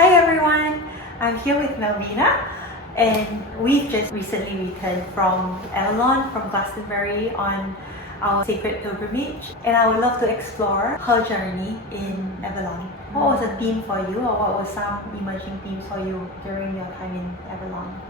Hi everyone, I'm here with Malvina and we've just recently returned from Avalon, from Glastonbury on our sacred pilgrimage, and I would love to explore her journey in Avalon. What was the theme for you, or what were some emerging themes for you during your time in Avalon?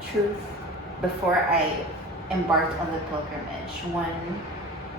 Truth. Before I embarked on the pilgrimage, one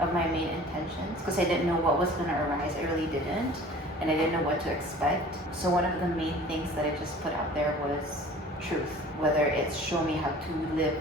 of my main intentions, because I didn't know what was going to arise, I really didn't, and I didn't know what to expect. So one of the main things that I just put out there was truth. Whether it's show me how to live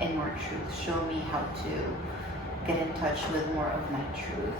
in more truth, show me how to get in touch with more of my truth.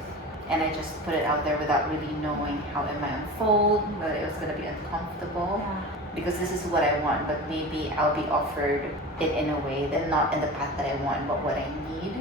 And I just put it out there without really knowing how it might unfold, whether it was going to be uncomfortable. Yeah. Because this is what I want, but maybe I'll be offered it in a way that not in the path that I want, but what I need.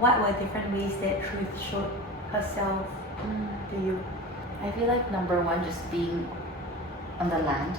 What were different ways that truth showed herself to you? I feel like number one, just being on the land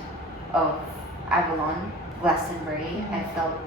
of Avalon, Glastonbury, I felt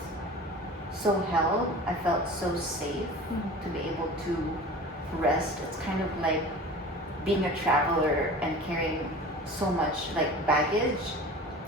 so held. I felt so safe to be able to rest. It's kind of like being a traveler and carrying so much like baggage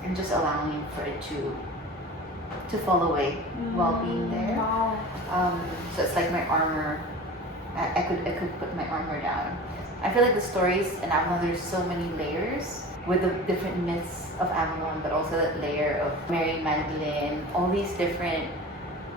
and just allowing for it to fall away while being there. Wow. So it's like my armor. I could put my armor down. I feel like the stories in Avalon, there's so many layers with the different myths of Avalon, but also that layer of Mary Magdalene, all these different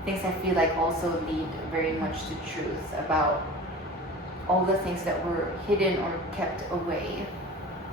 things I feel like also lead very much to truth about all the things that were hidden or kept away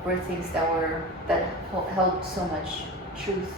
were things that held so much truth,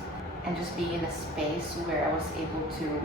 and just being in a space where I was able to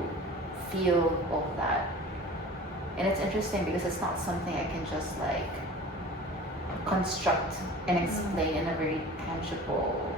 feel all of that. And it's interesting because it's not something I can just like construct and explain in a very tangible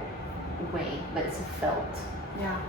way, but it's a felt. Yeah.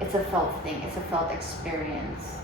It's a felt thing. It's a felt experience.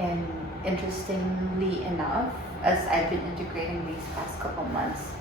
And interestingly enough, as I've been integrating these past couple months,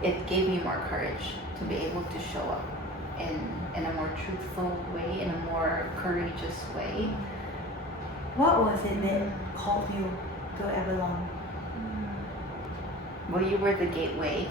it gave me more courage to be able to show up in a more truthful way, in a more courageous way. What was it that called you to Avalon? Well, you were the gateway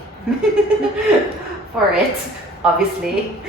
for it, obviously.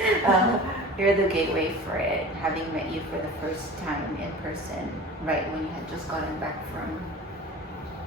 You're the gateway for it, having met you for the first time in person, right when you had just gotten back from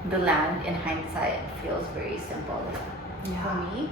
the land. In hindsight, it feels very symbolic for me.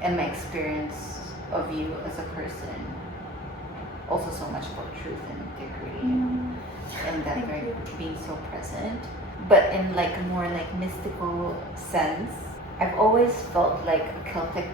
And my experience of you as a person, also so much about truth and integrity and that very being so present. But in like a more like mystical sense, I've always felt like a Celtic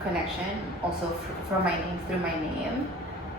connection, also from my name, through my name.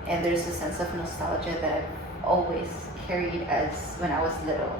And there's a sense of nostalgia that I've always carried as when I was little,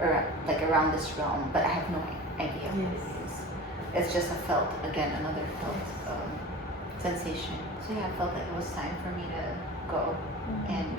or like around this realm, but I have no idea what it is. It's just another felt sensation. So yeah, I felt like it was time for me to go. And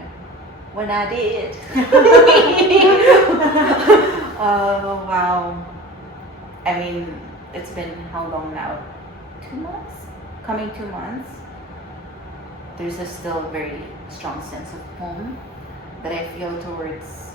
when I did, oh wow. I mean, it's been how long now? 2 months? Coming 2 months. There's still a very strong sense of home that I feel towards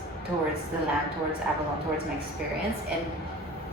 the land, towards Avalon, towards my experience. And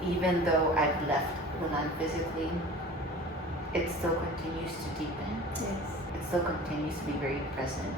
even though I've left the land physically, it still continues to deepen. Yes. It still continues to be very present.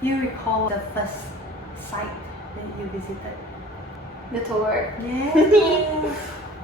Do you recall the first site that you visited? The tour. Yes.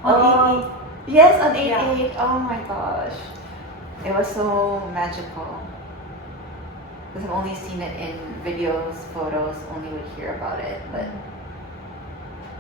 Oh, yes, on 8/8. Yeah. Oh my gosh. It was so magical. Because I've only seen it in videos, photos, only would hear about it. But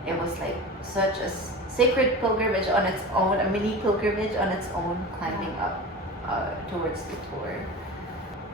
it was like such a sacred pilgrimage on its own, a mini pilgrimage on its own, climbing up towards the tour.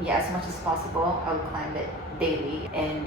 Yeah, as much as possible, I would climb it daily. And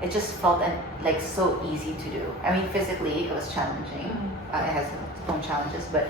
it just felt like so easy to do. I mean, physically it was challenging. It has its own challenges, but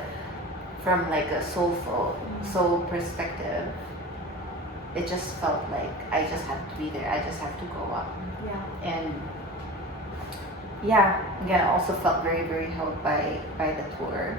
from like a soul perspective, it just felt like I just have to be there. I just have to go up. Yeah. And yeah, again, I also felt very, very held by the tour.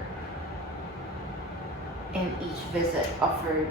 And each visit offered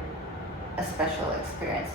a special experience,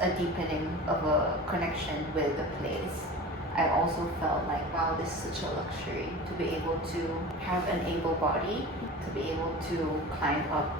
a deepening of a connection with the place. I also felt like, wow, this is such a luxury to be able to have an able body, to be able to climb up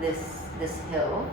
this hill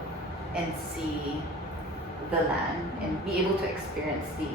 and see the land and be able to experience the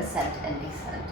ascent and descent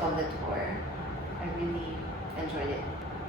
of the tour. I really enjoyed it,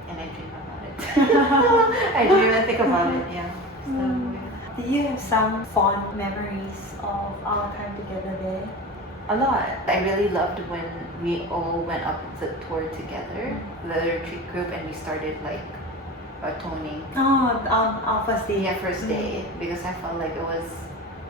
and I dream about it. I dream and think about it, yeah. So, Do you have some fond memories of our time together there? a lot. I really loved when we all went up the tour together, the retreat group, and we started like toning. Oh, on our first day. Yeah, first day, because I felt like it was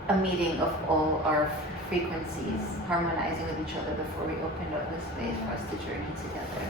a meeting of all our frequencies harmonizing with each other before we opened up the space for us to journey together.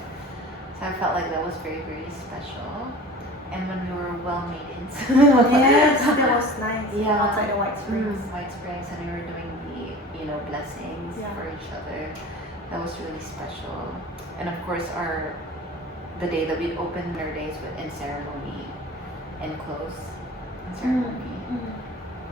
So I felt like that was very, very special. And when we were well maidens. Yes, that was nice. Yeah. Outside the White Springs. White Springs, and we were doing the, you know, blessings for each other. That was really special. And of course, the day that we'd open our days with in ceremony and close in ceremony,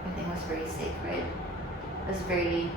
I think was very sacred. It was very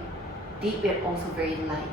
deep, yet also very light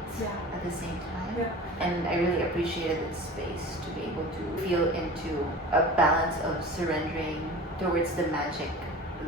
at the same time. Yeah. And I really appreciated the space to be able to feel into a balance of surrendering towards the magic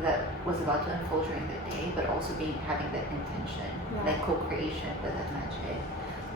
that was about to unfold during the day, but also having that intention, like co-creation with that magic.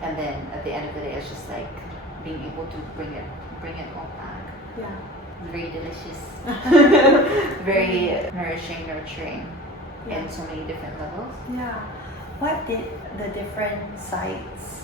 And then at the end of the day, it's just like being able to bring it all back. Yeah. Very delicious, very nourishing, nurturing, in so many different levels. Yeah. What did the different sites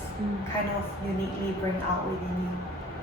kind of uniquely bring out within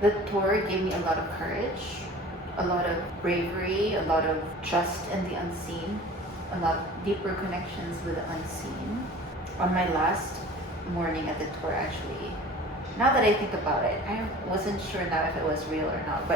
you? The tour gave me a lot of courage, a lot of bravery, a lot of trust in the unseen, a lot of deeper connections with the unseen. On my last morning at the tour, actually, now that I think about it, I wasn't sure now if it was real or not,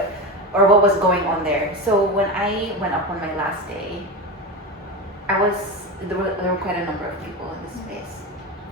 or what was going on there. So when I went up on my last day, there were quite a number of people in this space,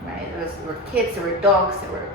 right? There were kids, there were dogs, there were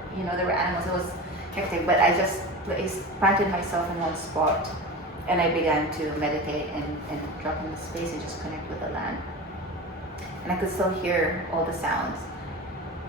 animals. It was hectic, but I planted myself in one spot, and I began to meditate and drop in the space and just connect with the land. And I could still hear all the sounds.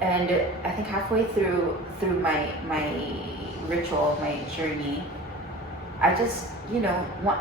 And I think halfway through my ritual, my journey, I just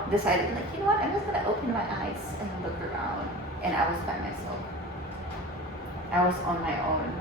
decided, like, you know what, I'm just gonna open my eyes and look around. And I was by myself. I was on my own.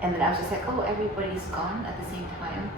And then I was just like, oh, everybody's gone at the same time.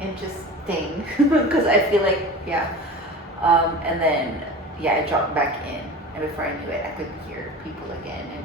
Interesting. Because I feel like, and then, I dropped back in. And before I knew it, I could hear people again. And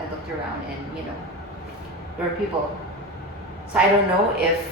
I looked around and, there were people. So I don't know if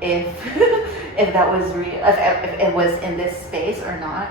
if that was real, if it was in this space or not.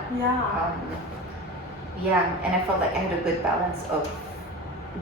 And I felt like I had a good balance of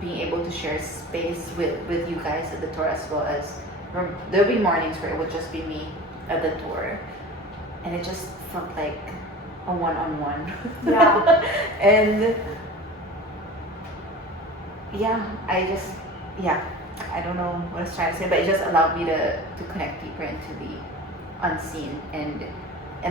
being able to share space with you guys at the tour, as well as there'll be mornings where it would just be me at the tour, and it just felt like a one-on-one. And I don't know what I was trying to say, but it just allowed me to connect deeper into the unseen and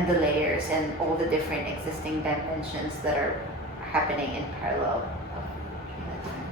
the layers and all the different existing dimensions that are happening in parallel during that time.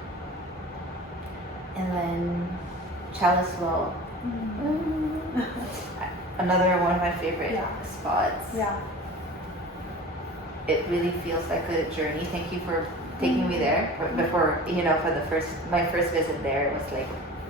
And then Chalice Well, another one of my favorite spots. It really feels like a journey. Thank you for taking me there. Before, for my first visit there, it was like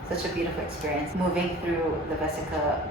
such a beautiful experience. Moving through the Vesica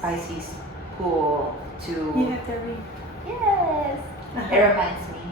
Pisces pool to... You have the ring. Yes! It reminds me.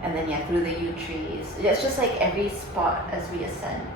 And then through the yew trees. It's just like every spot as we ascend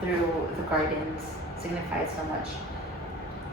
through the gardens signifies so much.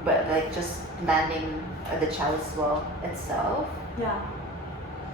But like just landing at the Chalice Well itself,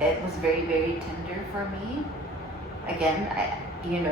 it was very, very tender for me. Again, in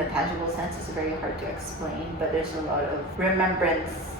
a tangible sense, it's very hard to explain, but there's a lot of remembrance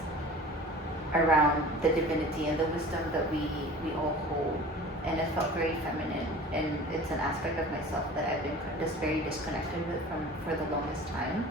around the divinity and the wisdom that we all hold. And it felt very feminine, and it's an aspect of myself that I've been just very disconnected with for the longest time,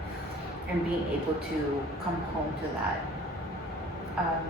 and being able to come home to that. I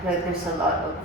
feel like there's a lot of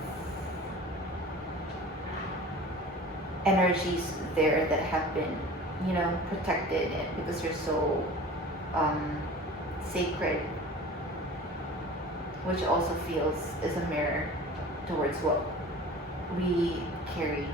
energies there that have been, protected, and because they're so sacred, which also feels is a mirror towards what we carry,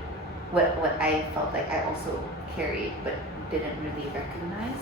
what I felt like I also carried but didn't really recognize.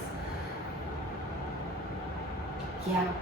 Yeah,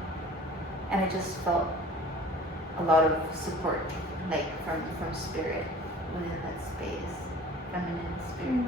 and I just felt a lot of support, like from spirit within that space, feminine spirit.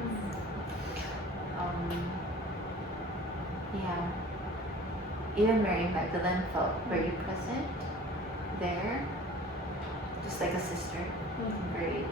Yeah, even Mary Magdalene felt very present there, just like a sister, very,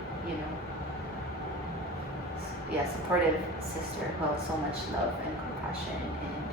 supportive sister who has so much love and compassion and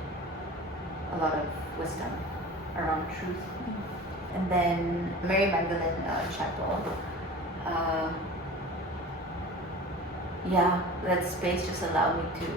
a lot of wisdom around truth. And then Mary Magdalene Chapel, that space just allowed me to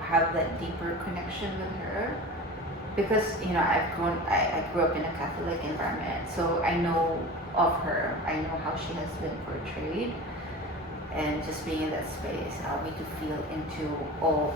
have that deeper connection with her, because I grew up in a Catholic environment, so I know of her, I know how she has been portrayed, and just being in that space allowed me to feel into all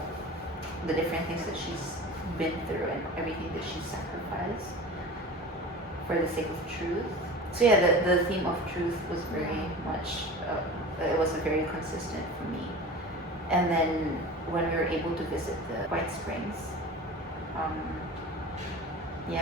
the different things that she's been through and everything that she sacrificed for the sake of truth. So the theme of truth was very much, it was very consistent for me. And then when we were able to visit the White Springs,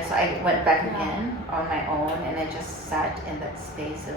so I went back again on my own, and I just sat in that space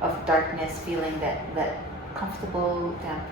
of darkness, feeling that comfortable, damp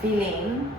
feeling,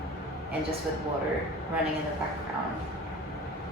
and just with water running in the background.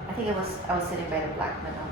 I think I was sitting by the Black Madonna.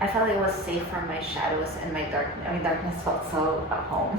I felt like it was safe from my shadows and my darkness felt so at home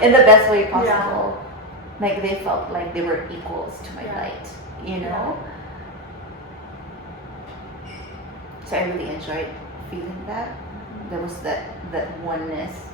in the best way possible. Like they felt like they were equals to my light, So I really enjoyed feeling that. There was that oneness,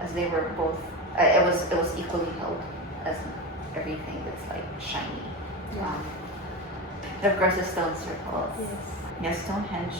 as they were both. It was equally held as everything that's like shiny. And of course, the stone circles. Yes, Stonehenge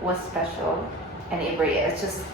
was special, and it's just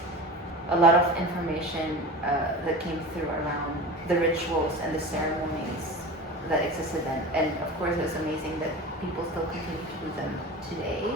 a lot of information that came through around the rituals and the ceremonies that existed then. And of course, it was amazing that people still continue to do them today.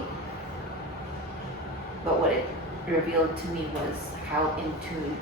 But what it revealed to me was how in tune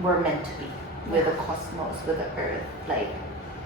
we're meant to be with the cosmos, with the earth. Like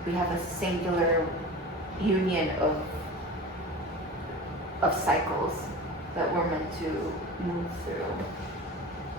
we have a singular union of cycles that we're meant to move through,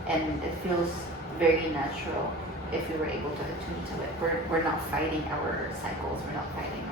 and it feels very natural if we were able to attune to it. We're not fighting our cycles, we're not fighting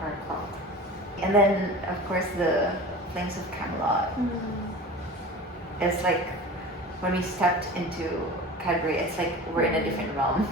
our clock. And then of course the Flames of Camelot. It's like when we stepped into Cadbury, it's like we're in a different realm.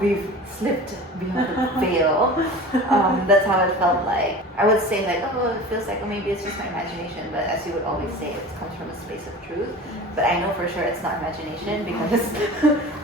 We've slipped beyond the veil. That's how it felt like. I would say like, it feels like, maybe it's just my imagination, but as you would always say, it comes from a space of truth. But I know for sure it's not imagination, because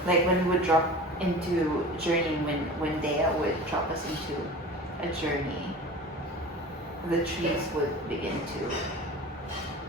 like when we would drop into journeying, when Dea would drop us into a journey, the trees would begin to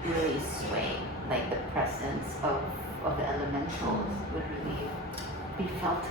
really sway, like the presence of the elementals would really be felt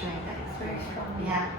during that experience. Yeah.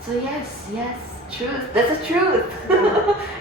So yes, truth. That's a truth.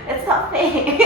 It's not fake.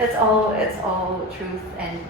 It's all truth, and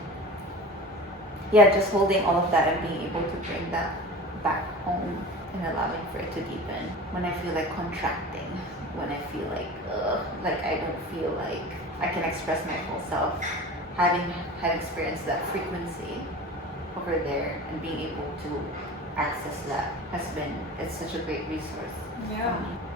just holding all of that and being able to bring that back home and allowing for it to deepen. When I feel like contracting, when I feel like I don't feel like I can express my full self, having had experienced that frequency over there and being able to access that it's such a great resource.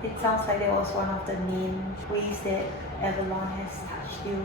It sounds like that was one of the main ways that Avalon has touched you,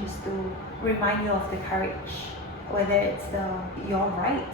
just to remind you of the courage, whether it's your right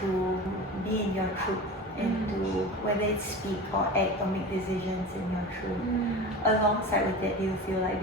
to be in your truth, and to whether it's speak or act or make decisions in your truth. Alongside with that, do you feel like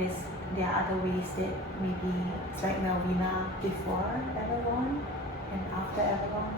there are other ways that maybe it's like Malvina before Avalon and after Avalon?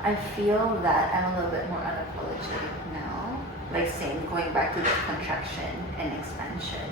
I feel that I'm a little bit more unapologetic now. Like saying, going back to the contraction and expansion.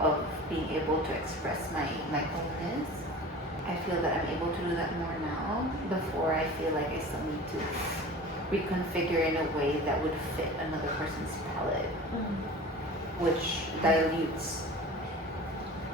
of being able to express my wholeness. I feel that I'm able to do that more now. Before, I feel like I still need to reconfigure in a way that would fit another person's palette, which dilutes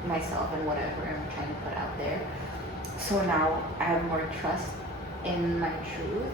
myself and whatever I'm trying to put out there. So now I have more trust in my truth,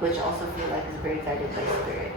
which also feel like is very guided by spirit.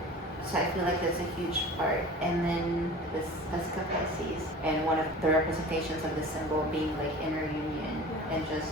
So I feel like that's a huge part. And then this Vesica Pisces, and one of the representations of the symbol being like inner union, and just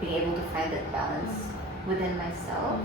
being able to find that balance within myself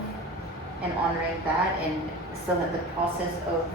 and honoring that, and still in the process of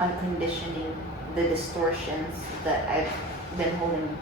unconditioning the distortions that I've been holding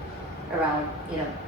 around,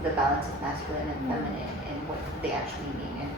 the balance of masculine and feminine, and what they actually mean, and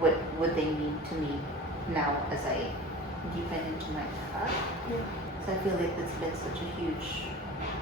what would they mean to me now as I deepen into my path. So I feel like it's been such a huge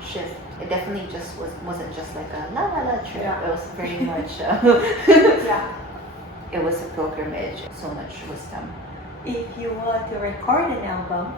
shift. It definitely just wasn't just like a la la la trip. It was very much it was a pilgrimage. So much wisdom. If you were to record an album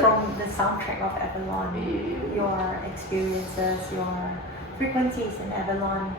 from the soundtrack of Avalon, your experiences, your frequencies in Avalon,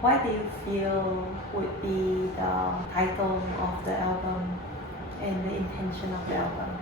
what do you feel would be the title of the album and the intention of the album?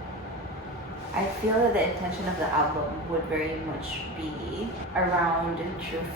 I feel that the intention of the album would very much be around truth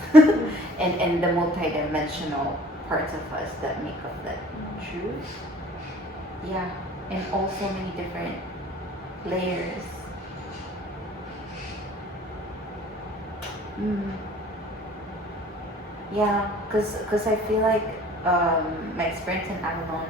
and the multidimensional parts of us that make up that truth. Yeah, and also many different layers. Yeah, because I feel like my experience in Avalon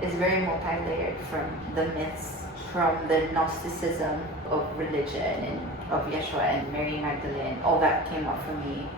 is very multi-layered, from the myths, from the Gnosticism of religion and of Yeshua and Mary Magdalene. All that came up for me,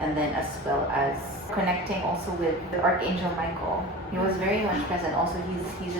and then as well as connecting also with the Archangel Michael. He was very much present. Also, he's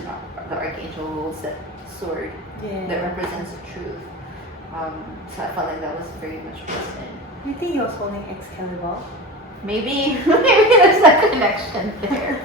the Archangel who holds that sword that represents the truth. So I felt like that was very much present. You think he was holding Excalibur? Maybe there's that connection there.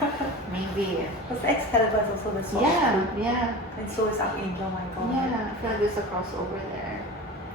Maybe. Because Excalibur is also the sword. Yeah. And so is Archangel Michael. Yeah, I feel like there's a crossover there.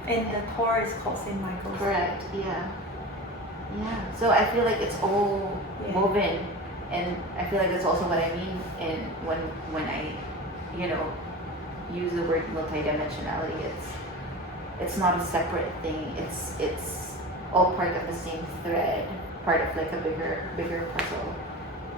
And the Thor is called Saint Michael. Correct. Yeah. So I feel like it's all woven, and I feel like that's also what I mean in when I, use the word multidimensionality. It's not a separate thing. It's all part of the same thread, part of like a bigger puzzle,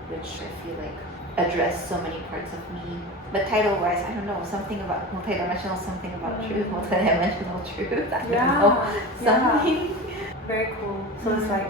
which I feel like address so many parts of me. But title-wise, I don't know, something about multidimensional, something about truth, multidimensional truth. I don't know, something. Very cool. So it's like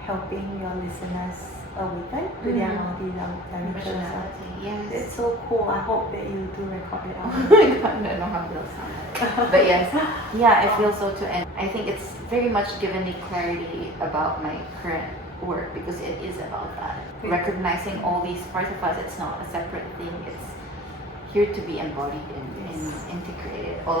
helping your listeners awaken to their multidimensionality. Yes. It's so cool. I hope that you do record it out. I don't know how it'll sound. But yes, I feel so too. And I think it's very much given me clarity about my current work, because it is about that. Recognizing all these parts of us, it's not a separate thing. It's here to be embodied and integrated. All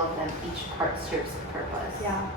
of them, each part serves a purpose. Yeah.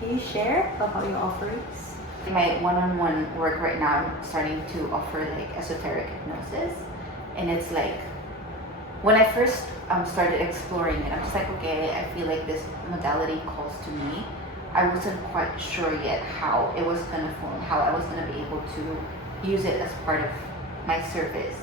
Can you share about your offerings? My one-on-one work right now, I'm starting to offer like esoteric hypnosis, and it's like when I first started exploring it, I'm just like, okay, I feel like this modality calls to me. I wasn't quite sure yet how it was gonna form, how I was gonna be able to use it as part of my service,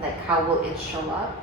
like how will it show up.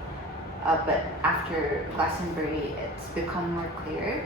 But after Glastonbury, it's become more clear.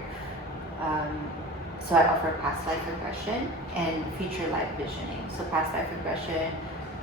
So I offer past life regression and future life visioning. So past life regression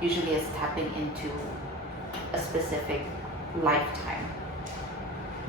usually is tapping into a specific lifetime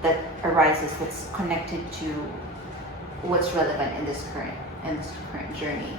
that arises, that's connected to what's relevant in this current journey.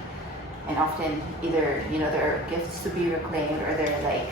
And often either there are gifts to be reclaimed, or there are like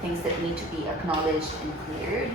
things that need to be acknowledged and cleared.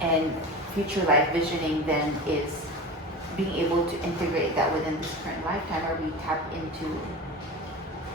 And future life visioning then is being able to integrate that within this current lifetime, where we tap into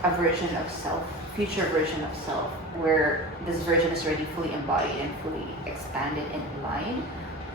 a version of self, future version of self, where this version is already fully embodied and fully expanded and aligned.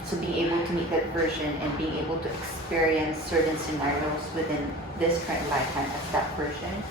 So being able to meet that version and being able to experience certain scenarios within this current lifetime as that version,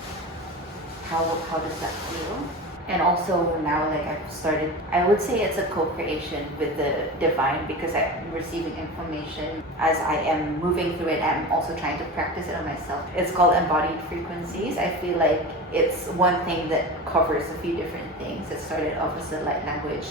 how does that feel? And also now, like, I've started, I would say it's a co-creation with the divine, because I'm receiving information as I am moving through it. I'm also trying to practice it on myself. It's called embodied frequencies. I feel like it's one thing that covers a few different things. It started off as a light language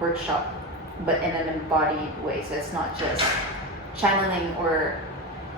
workshop, but in an embodied way. So it's not just channeling or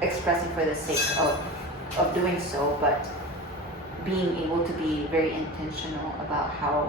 expressing for the sake of doing so, but being able to be very intentional about how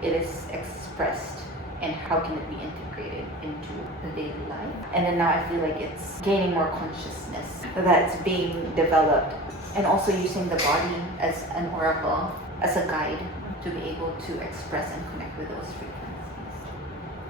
it is expressed and how can it be integrated into the daily life. And then now I feel like it's gaining more consciousness that's being developed, and also using the body as an oracle, as a guide to be able to express and connect with those frequencies.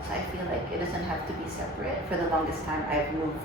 So I feel like it doesn't have to be separate. For the longest time, I've moved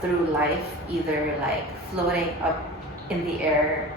through life either like floating up in the air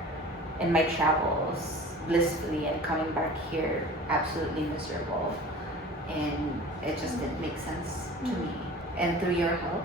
in my travels blissfully and coming back here absolutely miserable, and it just didn't make sense to me. And through your help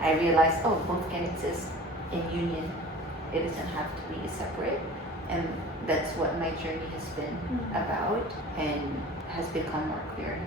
I realized, oh, both can exist in union. It doesn't have to be separate, and that's what my journey has been about, and has become more clear.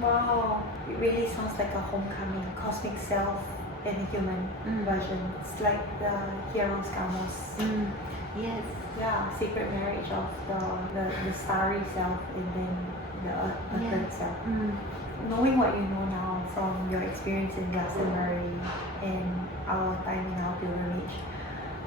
Wow, it really sounds like a homecoming, cosmic self and a human version. It's like the hero's Gamos. Yes. Yeah, sacred marriage of the starry self and then the earth self. Knowing what you know now from your experience in Glastonbury and our time in our pilgrimage,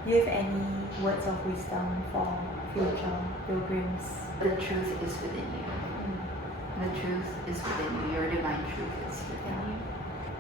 do you have any words of wisdom for future pilgrims? The truth is within you. The truth is within you. Your divine truth is within you.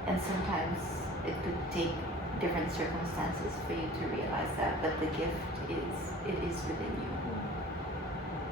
And sometimes it could take different circumstances for you to realize that, but the gift is within you.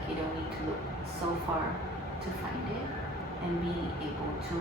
You don't need to look so far to find it, and be able to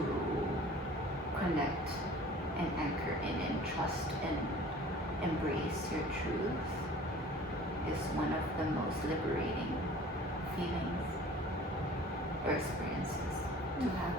connect and anchor in and trust and embrace your truth is one of the most liberating feelings or experiences to have.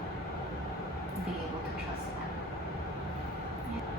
Being able to trust that.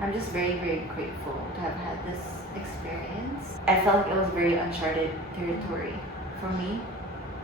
I'm just very, very grateful to have had this experience. I felt like it was very uncharted territory for me,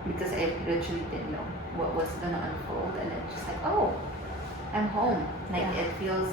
because I literally didn't know what was gonna unfold, and it's just like, oh, I'm home. Like it feels,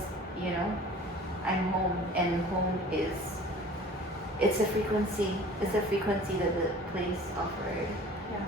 I'm home, and home it's a frequency. It's a frequency that the place offered.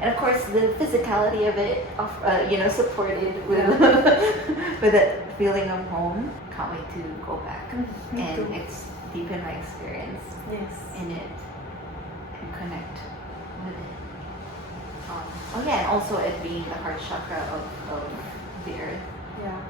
And of course, the physicality of it, supported with with that feeling of home. Can't wait to go back and deepen my experience in it and connect with it. And also it being the heart chakra of the earth. Yeah.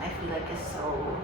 I feel like it's so,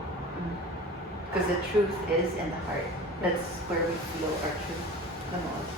because the truth is in the heart. That's where we feel our truth the most.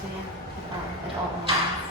So yeah. It all aligns.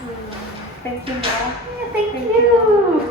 Thank you, Mel. Thank you.